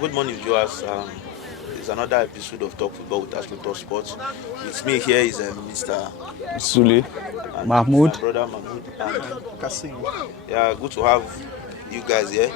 Good morning, viewers. It's another episode of Talk Football with AstroTurf Sports. With me here is Mr. Sule, and my Mahmoud. brother Mahmoud. And Kasim. yeah, good to have you guys here.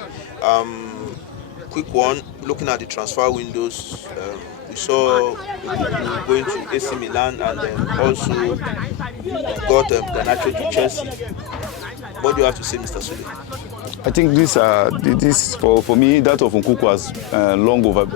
Quick one, looking at the transfer windows, we saw Lukaku going to AC Milan and also got Garnacho to Chelsea. What do you have to say, Mr. Sule? I think this for me, that of Nkunku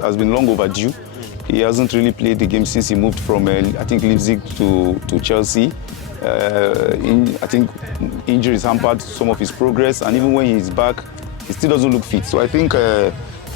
has been long overdue. He hasn't really played the game since he moved from I think Leipzig to Chelsea. I think injuries hampered some of his progress, and even when he's back, he still doesn't look fit. So I think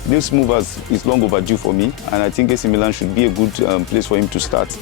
this move is long overdue for me, and I think AC Milan should be a good place for him to start.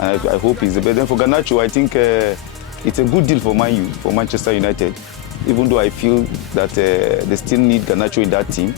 And I hope he's the best. Then for Garnacho, I think it's a good deal for Manchester United. Even though I feel that they still need Garnacho in that team,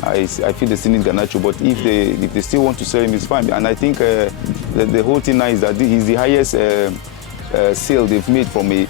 I feel they still need Garnacho. But if they still want to sell him, it's fine. And I think the whole thing now is that he's the highest sale they've made from an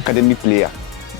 academy player,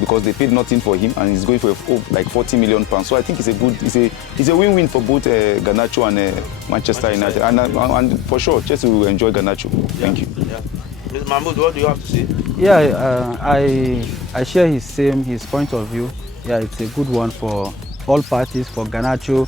because they paid nothing for him, and he's going for like £40 million. So I think it's a win-win for both Garnacho and Manchester United. And for sure, Chelsea will enjoy Garnacho. Thank you. Yeah. Mr. Mahmoud, what do you have to say? Yeah, I share his point of view. Yeah, it's a good one for all parties. For Garnacho,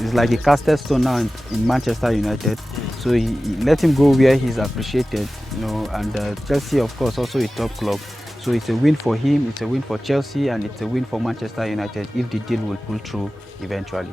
he's like a casted stone now in Manchester United. So he let him go where he's appreciated, And Chelsea, of course, also a top club. So it's a win for him, it's a win for Chelsea, and it's a win for Manchester United if the deal will pull through eventually.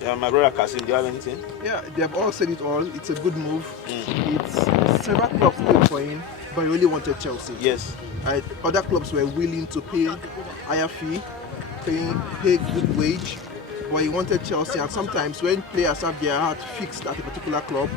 Yeah, my brother Kasim, do you have anything? Yeah, they've all said it all. It's a good move. It's several clubs paid for him, but he really wanted Chelsea. Yes. Other clubs were willing to pay higher fee, pay good wage, but he wanted Chelsea. And sometimes when players have their heart fixed at a particular club,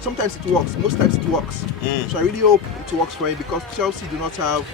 sometimes it works. Most times it works. So I really hope it works for him, because Chelsea do not have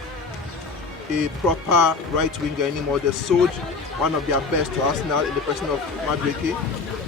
a proper right winger anymore. They sold one of their best to Arsenal in the person of Madueke.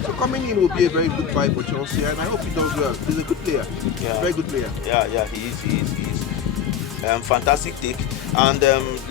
So coming in will be a very good buy for Chelsea, and I hope he does well. He's a good player. Yeah. Very good player. Yeah, he is. Fantastic take. And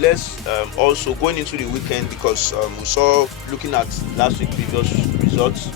let's also going into the weekend, because we saw, looking at last week's previous results.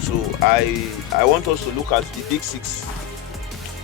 So I want us to look at the big six.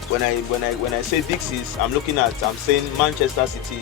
When I say big six, I'm saying Manchester City,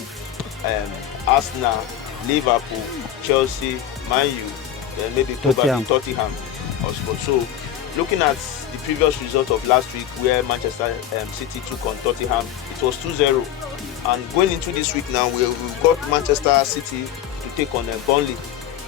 Arsenal, Liverpool, Chelsea, Man U, then maybe probably Tottenham also. So looking at the previous result of last week, where Manchester City took on Tottenham, it was 2-0. And going into this week now, we've got Manchester City to take on Burnley.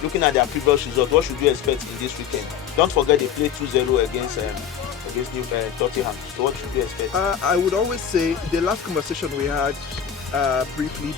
Looking at their previous result, what should you expect in this weekend? Don't forget they played 2-0 against Tottenham. So what should you expect? I would always say the last conversation we had briefly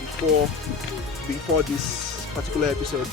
before this particular episode,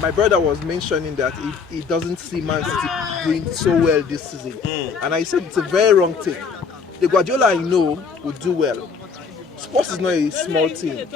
my brother was mentioning that he doesn't see Man City doing so well this season. And I said it's a very wrong take. The Guardiola I know would do well. Sports is not a small team.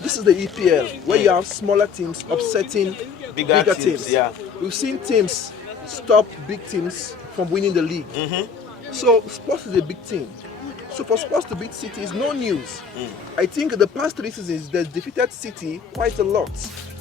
This is the EPL, where you have smaller teams upsetting bigger teams. Yeah. We've seen teams stop big teams from winning the league. So Sports is a big team. So for Sports to beat City is no news. I think the past 3 seasons they've defeated City quite a lot.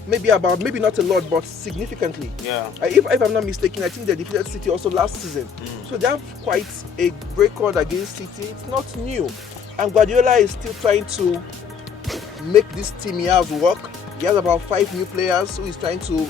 Maybe not a lot, but significantly. Yeah. If I'm not mistaken, I think they defeated City also last season. So they have quite a record against City. It's not new. And Guardiola is still trying to make this team he has work. He has about 5 new players who he's trying to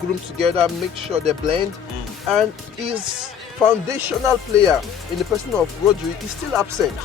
groom together, make sure they blend. And his foundational player in the person of Rodri is still absent.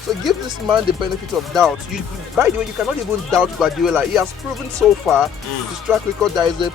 So give this man the benefit of doubt. By the way, you cannot even doubt Guardiola. He has proven so far his track record that is a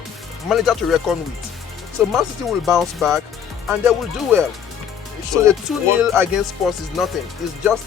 manager to reckon with. So Man City will bounce back and they will do well. So the 2-0 against Spurs is nothing. It's just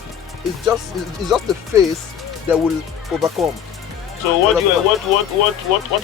the face that will overcome. So what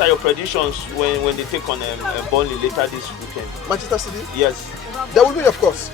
are your predictions when they take on Burnley later this weekend? Manchester City? Yes. They will win, of course.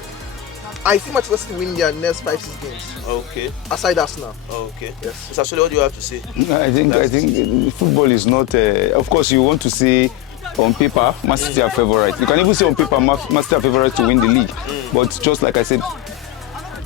I see Manchester City winning their next 5-6 games. Okay. Aside Arsenal. Okay. Yes. Mr. Sule, what do you have to say? I think football is not. Of course, you want to say on paper, Man City are favourite. You can even say on paper, Man City are favourite to win the league. But just like I said,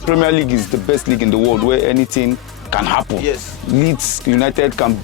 Premier League is the best league in the world, where anything can happen. Yes. Leeds United can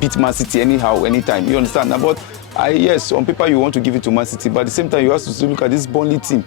beat Man City anyhow, anytime. You understand? But yes, on paper you want to give it to Man City, but at the same time you have to still look at this Burnley team.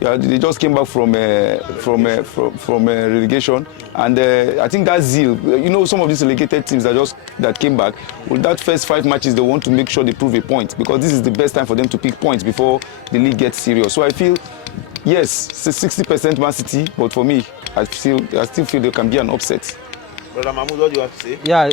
Yeah, they just came back from relegation, and I think that zeal, you know, some of these relegated teams that came back, with that first 5 matches, they want to make sure they prove a point, because this is the best time for them to pick points before the league gets serious. So I feel, yes, 60% Man City, but for me, I still feel there can be an upset. Brother Mahmoud, what do you have to say? Yeah,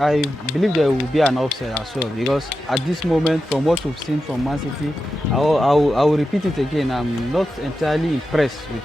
I believe there will be an upset as well, because at this moment, from what we've seen from Man City, I will repeat it again. I'm not entirely impressed with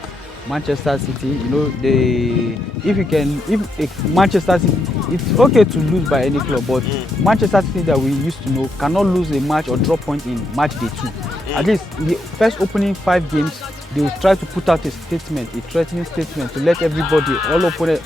Manchester City. You know, if Manchester City, it's okay to lose by any club, but Manchester City that we used to know cannot lose a match or drop point in match day 2. At least in the first opening 5 games, they will try to put out a statement, a threatening statement, to let everybody, all opponent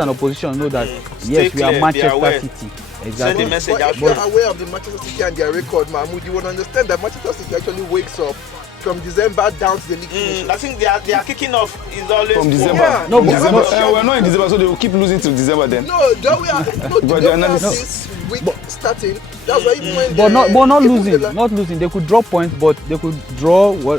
and opposition, know that yes, we are Manchester City. Exactly. Send the message out. If you are aware of the Manchester City and their record, Mahmoud, you would understand that Manchester City actually wakes up from December down to the league finish. I think they are kicking off is always from December. Yeah. No, December. We're not in December, so they will keep losing till December then. No, we are this week starting. That's why even when not losing. They could drop points, but they could draw.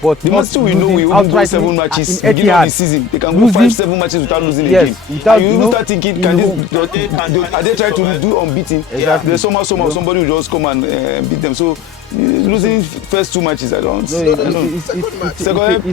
But the match we know we will go 7 matches beginning of the season. They can go 5-7 matches without losing a game. And you start thinking, are they trying to do unbeaten? Exactly. There's somehow somebody will just come and beat them. So losing first 2 matches, I don't. Second,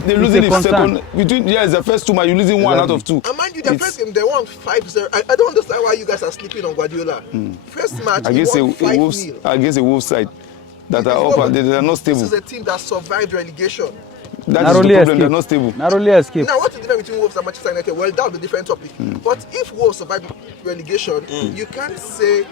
they're losing the second. The first 2 matches, you're losing 1 out of 2. And mind you, the first game they won 5-0. I don't understand why you guys are sleeping on Guardiola. First match, against won 5-0. Against a Wolves side that are up, they are not stable. This is a team that survived relegation. That is the problem, they are not stable. Narrowly escaped. Now, what's the difference between Wolves and Manchester United? Well, that would be a different topic. But if Wolves survived relegation, you can't say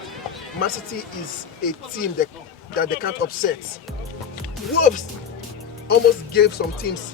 Man City is a team that they can't upset. Wolves almost gave some teams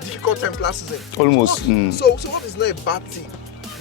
difficult times last season. Almost. So Wolves is not a bad team.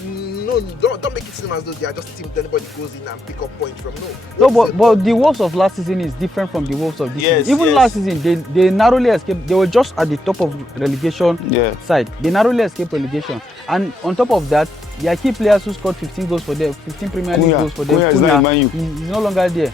No, don't make it seem as though they are just a team that anybody goes in and pick up points from. No, but the Wolves of last season is different from the Wolves of this season. Even last season, they narrowly escaped. They were just at the top of relegation side. They narrowly escaped relegation. And on top of that, their key players who scored 15 goals for them, 15 Premier League goals for them. Cunha is no longer there.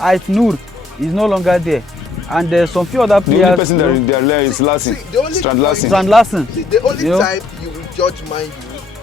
Ait Noor is no longer there. And there's some few other players. The only person that they are there is Larsen. Strand Larsen. The only time you will judge Man U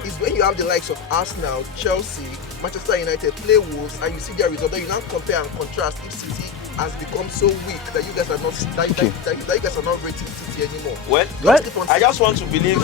is when you have the likes of Arsenal, Chelsea, Manchester United play Wolves, and you see their result. Then you now compare and contrast if City has become so weak that you guys are not that you guys are not rating City anymore. Well, I just want to believe.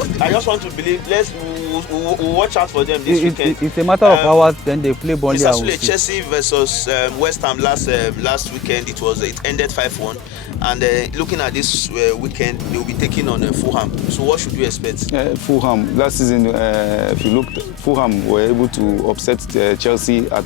We'll watch out for them this weekend. It's a matter of hours. Then they play Burnley. It's Chelsea versus West Ham last weekend. It ended 5-1. And looking at this weekend, they will be taking on Fulham. So what should we expect? Fulham last season, if you looked, Fulham were able to upset Chelsea at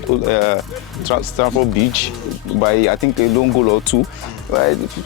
Stamford Bridge by I think a lone goal or 2.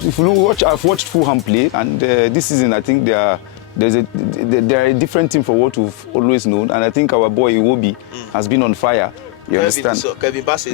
If you watch, I've watched Fulham play, and this season I think they are a different team from what we've always known, and I think our boy Iwobi has been on fire. You understand? Kevin Bassey,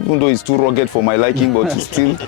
even though he's too rugged for my liking, but he's still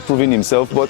proving himself. But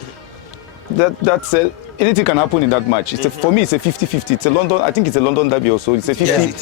that's anything can happen in that match. For me, it's a 50-50. It's a London. I think it's a London derby also. It's a 50. Yeah,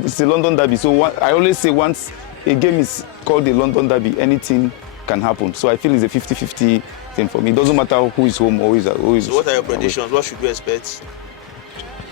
it's a London derby. So I always say once a game is called a London derby, anything can happen. So I feel it's a 50-50 thing for me. It doesn't matter who is home or who is. So what are your predictions? What should we expect?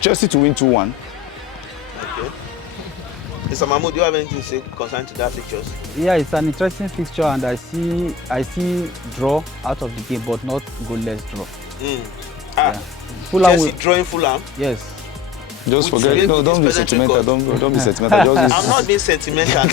Chelsea to win 2-1. Okay. Mr. Mahmoud, do you have anything to say concerning to that fixture? Yeah, it's an interesting fixture, and I see draw out of the game, but not goalless draw. Chelsea drawing Fulham? Yes. Just forget. No, don't be sentimental. Don't be sentimental. I'm not being sentimental. You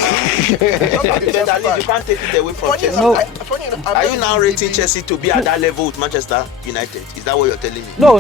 can't take it away from Chelsea. No. Are you now rating Chelsea to be at that level with Manchester United? Is that what you're telling me? No.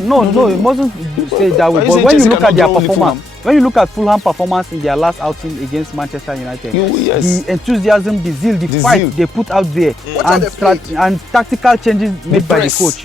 It mustn't say that way. But when you look at their performance, when you look at Fulham performance in their last outing against Manchester United, the enthusiasm, the zeal, the fight they put out there, and tactical changes made by the coach,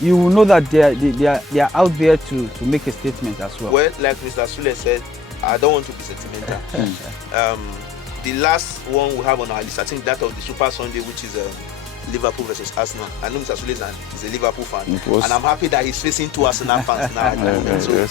you will know that they are out there to make a statement as well. Well, like Mr. Sule said, I don't want to be sentimental. The last one we have on our list, I think that of the Super Sunday, which is Liverpool versus Arsenal. I know Mr. Suleman is a Liverpool fan, Of course. and I'm happy that he's facing two Arsenal fans now at the moment. So,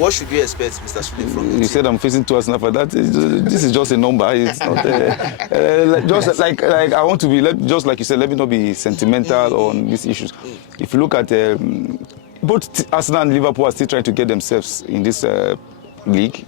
what should we expect, Mr. Sule, from the You team? said I'm facing two Arsenal for that. This is just a number. It's not just like I want to be. Just like you said, let me not be sentimental on these issues. If you look at both Arsenal and Liverpool are still trying to get themselves in this league.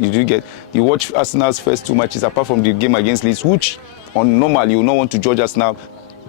You watch Arsenal's first two matches, apart from the game against Leeds, which on normal you will not want to judge Arsenal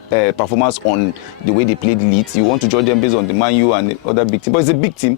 performance on the way they played Leeds. You want to judge them based on the Man U and the other big team. But it's a big team.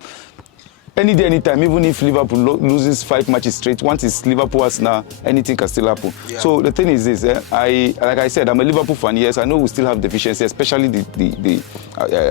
Any day, anytime, even if Liverpool loses 5 matches straight, once it's Liverpool, Arsenal, anything can still happen. Yeah. So the thing is this, like I said, I'm a Liverpool fan. Yes, I know we still have deficiency, especially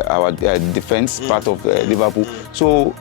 our defense part of Liverpool. So,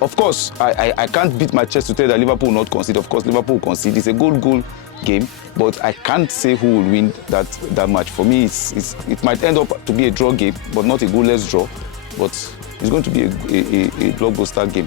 of course, I can't beat my chest to tell that Liverpool will not concede. Of course, Liverpool will concede. It's a goal game, but I can't say who will win that match. For me, it might end up to be a draw game, but not a goalless draw. But it's going to be a blockbuster game.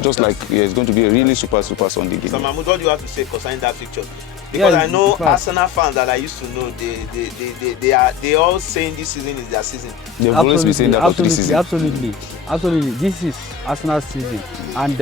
Just like it's going to be a really super Sunday game. So Mahmoud, what do you have to say concerning that fixture? Because I know Arsenal fans that I used to know, they all saying this season is their season. They've always been saying that for 3 seasons. Absolutely. This is Arsenal's season, and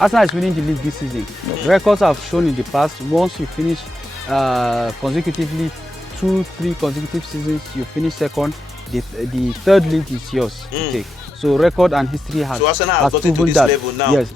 Arsenal is winning the league this season. Records have shown in the past, once you finish consecutively 2-3 consecutive seasons, you finish second. The third league is yours to take. So record and history has. So Arsenal has gotten to this level now. Yes,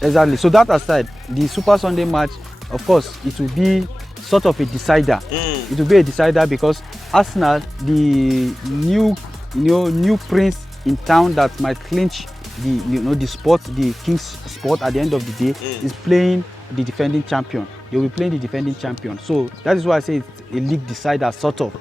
exactly. So that aside, the Super Sunday match, of course, it will be sort of a decider. It will be a decider because Arsenal, the new prince in town that might clinch the spot, the king's spot at the end of the day, is playing the defending champion. They will be playing the defending champion. So that is why I say it's a league decider, sort of.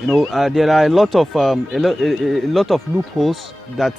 There are a lot of loopholes that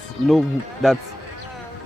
that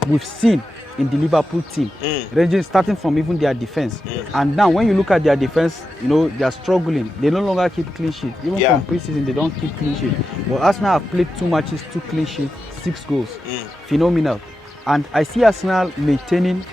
we've seen in the Liverpool team, ranging starting from even their defense. And now when you look at their defense, they are struggling. They no longer keep clean sheet. Even from preseason, they don't keep clean sheet. But Arsenal have played 2 matches, 2 clean sheets, 6 goals. Phenomenal. And I see Arsenal maintaining,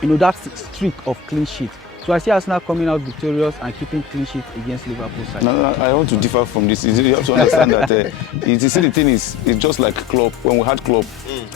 that streak of clean sheet. So I see Arsenal coming out victorious and keeping clean sheet against Liverpool side. No, I want to differ from this. You have to understand that you see the thing is, it's just like Klopp. When we had Klopp,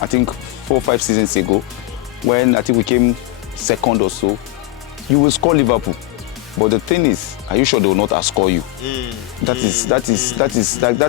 I think 4 or 5 seasons ago, when I think we came second or so, you will score Liverpool. But the thing is, are you sure they will not outscore you? That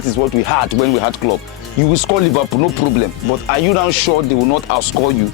is what we had when we had Klopp. You will score Liverpool, no problem. But are you now sure they will not outscore you?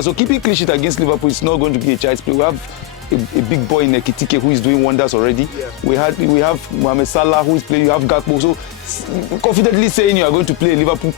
So keeping clean sheet against Liverpool is not going to be a child's play. We have a big boy in Ekitike who is doing wonders already. We have Mohamed Salah who is playing. You have Gakpo. So confidently saying you are going to play Liverpool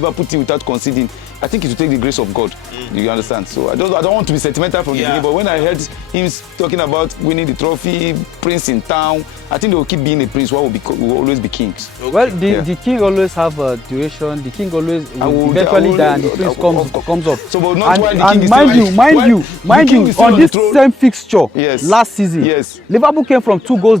team without conceding, I think it will take the grace of God. Do you understand? So I don't want to be sentimental from the beginning, but when I heard him talking about winning the trophy, prince in town, I think they will keep being a prince. What will always be kings. Well, the king always have a duration. The king always eventually die, and the prince comes up. So, but not while the king is mind you, on this same fixture last season, Liverpool came from 2 goals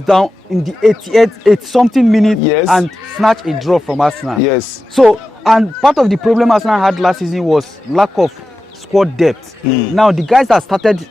down in the 88 something minute and snatched a draw from Arsenal. So, and part of the problem Arsenal had last season was lack of squad depth. Now the guys that started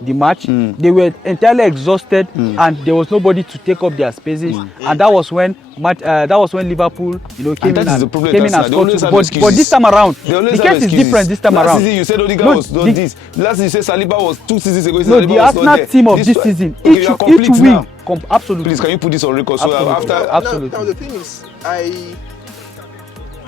the match, they were entirely exhausted, and there was nobody to take up their spaces, and that was when Liverpool came in and scored. But this time around, the case is different. This time around, last season you said Odegaard was not this. Last season you said Saliba was 2 seasons ago. No, the Arsenal team of this season, each win, absolutely. Please, can you put this on record? So absolutely. Now the thing is,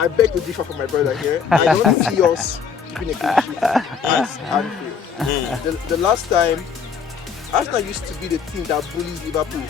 I beg to differ from my brother here. I don't see us keeping a clean sheet at Anfield. The last time, Arsenal used to be the team that bullies Liverpool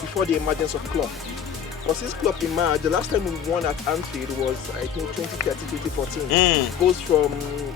before the emergence of Klopp. But since Klopp emerged, the last time we won at Anfield was, I think, 2013-2014. Goals from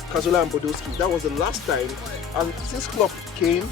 Cazorla and Podolski. That was the last time. And since Klopp came,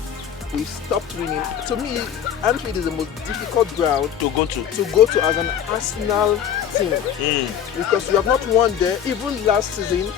we stopped winning. To me, Anfield is the most difficult ground to go to as an Arsenal team, because we have not won there. Even last season,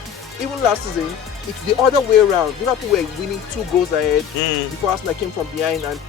it's the other way around. Liverpool were winning 2 goals ahead before Arsenal came from behind and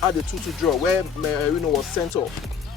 had a 2-2 draw where Merino was sent off.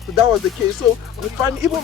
So that was the case. So we find even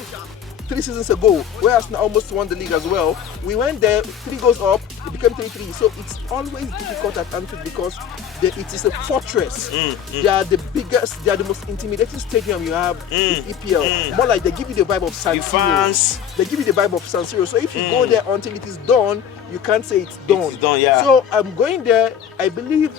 3 seasons ago, where Arsenal almost won the league as well, we went there 3 goals up, it became 3-3. So it's always difficult at Anfield because it is a fortress. They are the biggest, they are the most intimidating stadium you have in EPL. More like they give you the vibe of San Siro. They give you the vibe of San Siro. So if you go there until it is done, you can't say it's done. It's done, yeah. So I'm going there. I believe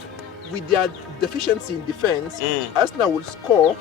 with their deficiency in defense, Arsenal will score.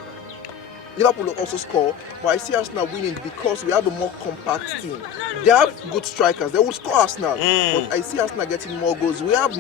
Liverpool will also score, but I see Arsenal winning because we have a more compact team. They have good strikers. They will score Arsenal, but I see Arsenal getting more goals. We have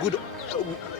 good.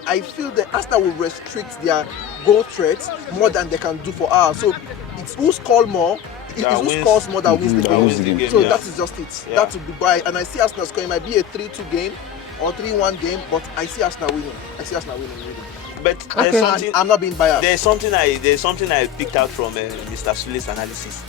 I feel that Arsenal will restrict their goal threats more than they can do for us. So it's who scores more. It's who scores more that wins the game. So that is just it. That will be by. And I see Arsenal scoring. It might be a 3-2 game or 3-1 game, but I see Arsenal winning. Really. But there's something, I'm not being biased. There's something I picked out from Mr. Sule's analysis.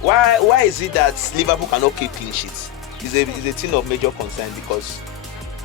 Why is it that Liverpool cannot keep clean sheets? It's a thing of major concern because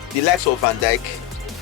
the likes of Van Dijk,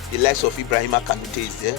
the likes of Ibrahima Kanute is there.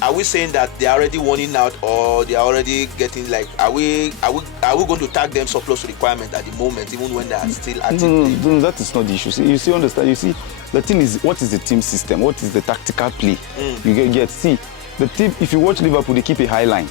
Are we saying that they are already winning out, or they are already getting like? Are we going to tag them surplus requirement at the moment, even when they are still active? No, that is not the issue. Understand? You see, the thing is, what is the team system? What is the tactical play? You get. See, the team. If you watch Liverpool, they keep a high line.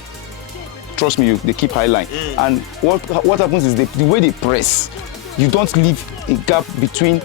Trust me, they keep high line. And what happens is the way they press, you don't leave a gap between.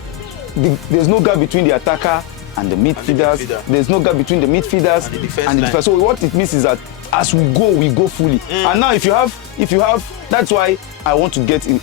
There's no gap between the attacker and the midfielders. There's no gap between the midfielders and the defense. So what it means is that as we go fully. And now if you have, that's why I want to get in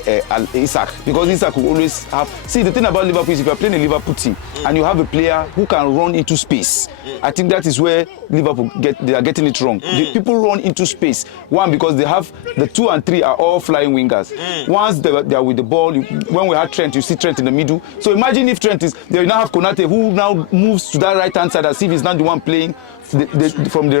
Isak, because Isak will always have. See, the thing about Liverpool is if you are playing a Liverpool team and you have a player who can run into space, I think that is where Liverpool they are getting it wrong. The people run into space. One, because they have the 2 and 3 are all flying wingers. Once they are with the ball, when we had Trent, you see Trent in the middle. So imagine if Trent is, they now have Konate who now moves to that right hand side as if he's not the one playing from the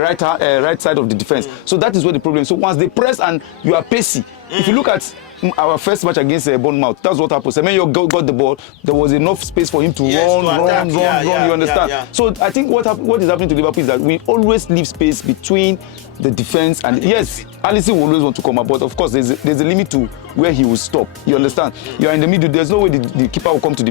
right side of the defense. So that is where the problem is. So once they press and you are pacey, if you look at our first match against Bournemouth, that's what happened. Semenyo got the ball. There was enough space for him to run. You understand? So I think what is happening to Liverpool is that we always leave space between the defense and yes, Alisson will always want to come up, but of course there's a limit to where he will stop. You understand? You are in the middle. There's no way the keeper will come to the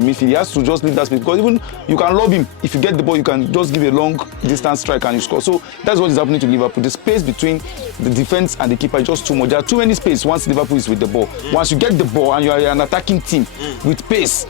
midfield. He has to just leave that space, because even you can lob him. If you get the ball, you can just give a long distance strike and you score. So that's what is happening to Liverpool. The space between the defense and the keeper is just too much. There are too many space once Liverpool is with the ball. Once you get the ball and you are an attacking team with pace.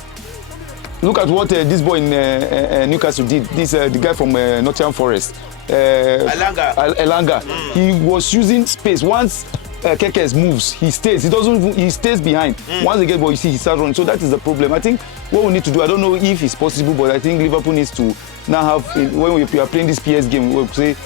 Look at what this boy in Newcastle did. The guy from Nottingham Forest. Elanga. He was using space. Once Kekes moves, he stays. He stays behind. Once they get ball, you see he starts running. So that is the problem. I think what we need to do, I don't know if it's possible, but I think Liverpool needs to now have, when we are playing this PS game, we'll say,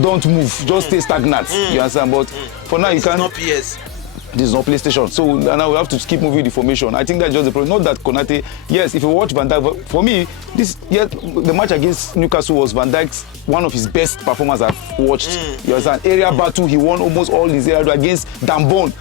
don't move, just stay stagnant. You understand? But for now, you can't. It's not PS. This is not PlayStation. So now we have to keep moving the formation. I think that's just the problem. Not that Konate, yes, if you watch Van Dijk, for me, the match against Newcastle was Van Dijk's one of his best performances I've watched. You understand? Area battle, he won almost all his area against Dambon,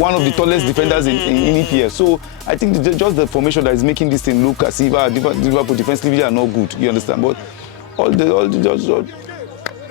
one of the tallest defenders in EPL. So I think just the formation that is making this thing look as if Liverpool defensively are not good. You understand? But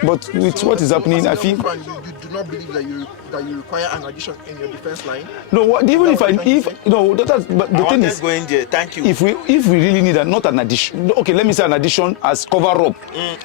but with what is happening, I think. You do not believe that you require an addition in your defense line? No, even but the thing is, going there. Thank you. If we really need not an addition, okay, let me say an addition as cover up,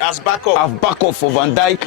as backup for Van Dijk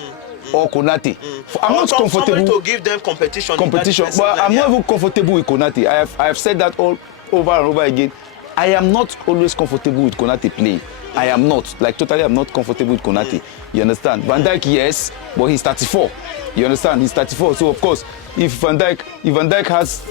or Konate. I'm not comfortable to give them competition, but I'm not even comfortable with Konate. I have said that all over and over again. I am not always comfortable with Konate playing. I am not. Totally, I'm not comfortable with Konate. You understand? Van Dijk, yes, but he's 34. You understand? He's 34. So, of course, if Van Dijk has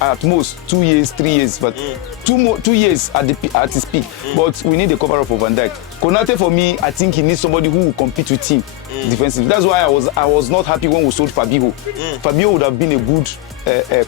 at most 2 years, 3 years, but 2 years at his peak. But we need a cover-up for Van Dijk. Konate, for me, I think he needs somebody who will compete with him defensively. That's why I was not happy when we sold Fabinho. Fabinho would have been a good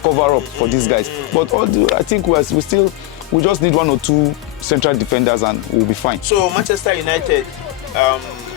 cover-up for these guys. But I think we just need 1 or 2 central defenders and we'll be fine. So Manchester United,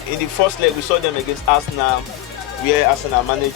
in the first leg we saw them against Arsenal, where Arsenal managed.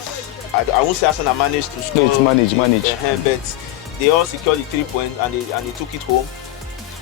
I won't say Arsenal managed to score. No, it's managed. But they all secured the 3 points and they took it home.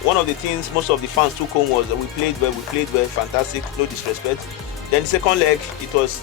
One of the things most of the fans took home was that we played well, fantastic, no disrespect. Then the second leg, it was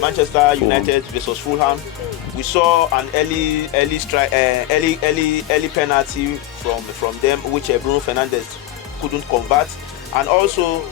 Manchester United versus Fulham. We saw an early penalty from them, which Bruno Fernandes couldn't convert, and also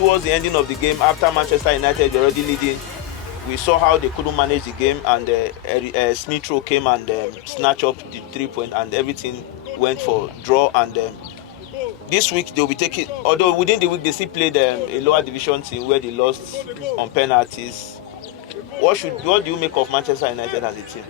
towards the ending of the game, after Manchester United were already leading, we saw how they couldn't manage the game, and Smith Rowe came and snatched up the 3 point, and everything went for draw. And this week they'll be taking, although within the week they still played a lower division team where they lost on penalties. What do you make of Manchester United as a team?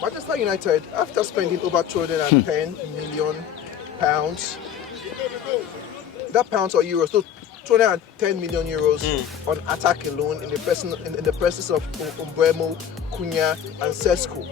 Manchester United, after spending over 210 million pounds, that pounds or euros, so 210 million euros on attack alone in the presence of Mbeumo, Cunha, and Sesko.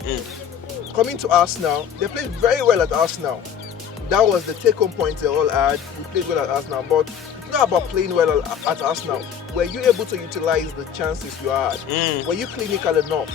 Coming to Arsenal, they played very well at Arsenal. That was the take-home point they all had. We played well at Arsenal, but it's not about playing well at Arsenal. Were you able to utilize the chances you had? Were you clinical enough?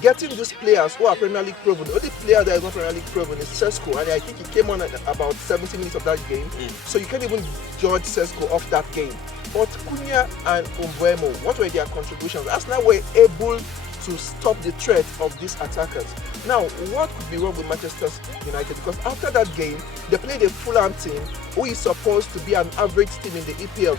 Getting these players who are Premier League proven, the only player that is not Premier League proven is Sesko, and I think he came on at about 70 minutes of that game, so you can't even judge Sesko off that game. But Cunha and Mbeumo, what were their contributions? Arsenal were able to stop the threat of these attackers. Now, what could be wrong with Manchester United? Because after that game, they played a Fulham team who is supposed to be an average team in the EPL,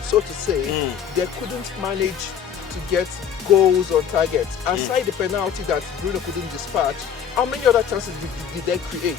so to say. They couldn't manage to get goals on target. Aside the penalty that Bruno couldn't dispatch, how many other chances did they create?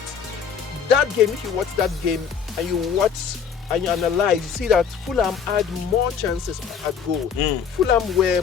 That game, if you watch that game and you analyze, you see that Fulham had more chances at goal. Fulham were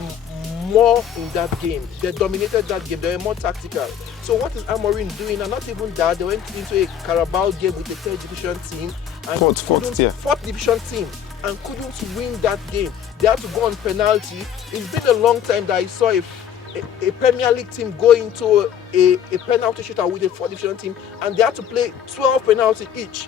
more in that game. They dominated that game. They were more tactical. So what is Amorim doing? And not even that, they went into a Carabao game with the third division team and fourth division team, and couldn't win that game. They had to go on penalty. It's been a long time that I saw a Premier League team go into a penalty shootout with a fourth division team, and they had to play 12 penalties each.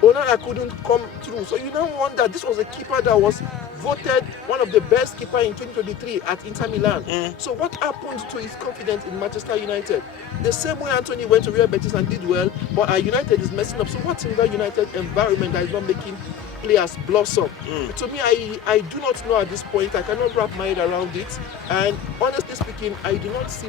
Onana couldn't come through. So you now wonder, this was a keeper that was voted one of the best keeper in 2023 at Inter Milan. So what happened to his confidence in Manchester United? The same way Anthony went to Real Betis and did well, but United is messing up. So what's in that United environment that is not making players blossom? To me, I do not know at this point. I cannot wrap my head around it. And honestly speaking, I do not see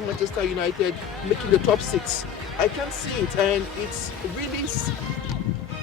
Manchester United making the top 6. I can't see it, and it's really...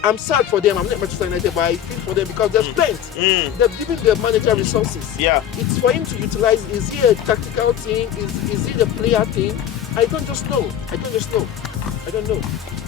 I'm sad for them. I'm not Manchester United, but I feel for them because they've spent. They've given their manager resources. Yeah. It's for him to utilize. Is he a tactical thing? Is he the player thing? I don't know.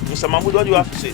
Mr. Mahmoud, what do you have to say?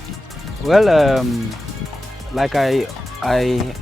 Well, like I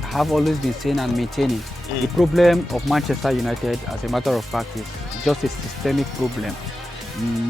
have always been saying and maintaining, the problem of Manchester United, as a matter of fact, is just a systemic problem.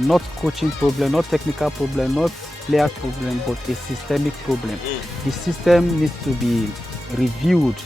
Not coaching problem, not technical problem, not player problem, but a systemic problem. The system needs to be reviewed.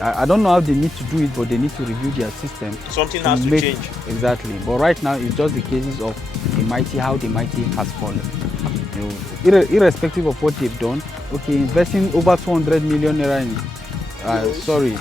I don't know how they need to do it, but they need to review their system. Something has to change. Exactly. But right now, it's just the cases of how the mighty has fallen. Irrespective of what they've done, okay, investing over 200 million naira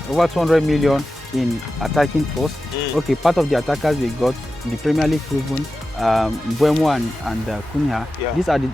over 200 million in attacking force. Okay, part of the attackers they got, the Premier League proven, Mbeumo and Cunha.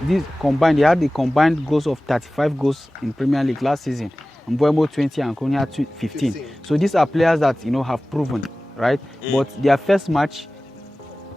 These combined, they had the combined goals of 35 goals in Premier League last season. Mbeumo 20 and Cunha 15. So these are players that have proven, right? But their first match,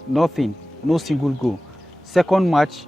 nothing, no single goal. Second match,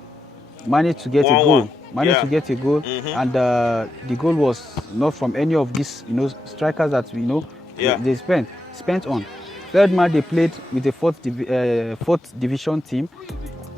managed to get a goal. And the goal was not from any of these strikers that they spent on. Third match they played with the fourth division team,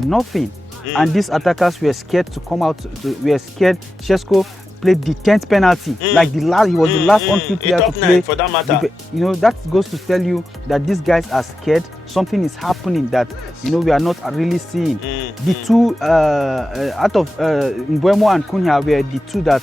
nothing. And these attackers were scared to come out. Were scared. Sesko played the 10th penalty, like he was the last on-field player to play. For that matter. That goes to tell you that these guys are scared. Something is happening that we are not really seeing. The two out of Mbeumo and Cunha were the two that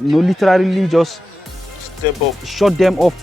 literally just shot them off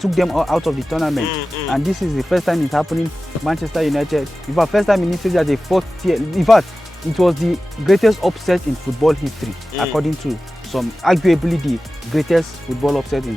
took them out of the tournament. And this is the first time it's happening to Manchester United. In fact, first time in history that the fourth tier. In fact, it was the greatest upset in football history, according to some, arguably the greatest upset in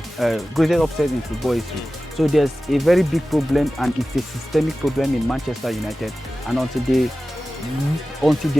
football history. So there's a very big problem, and it's a systemic problem in Manchester United. And until they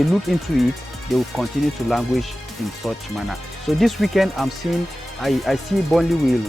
look into it, they will continue to languish in such manner. So this weekend, I see Burnley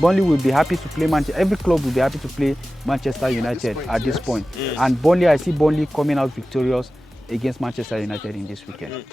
Burnley will be happy to play Manchester. Every club will be happy to play Manchester United at this point. And Burnley, I see Burnley coming out victorious against Manchester United in this weekend.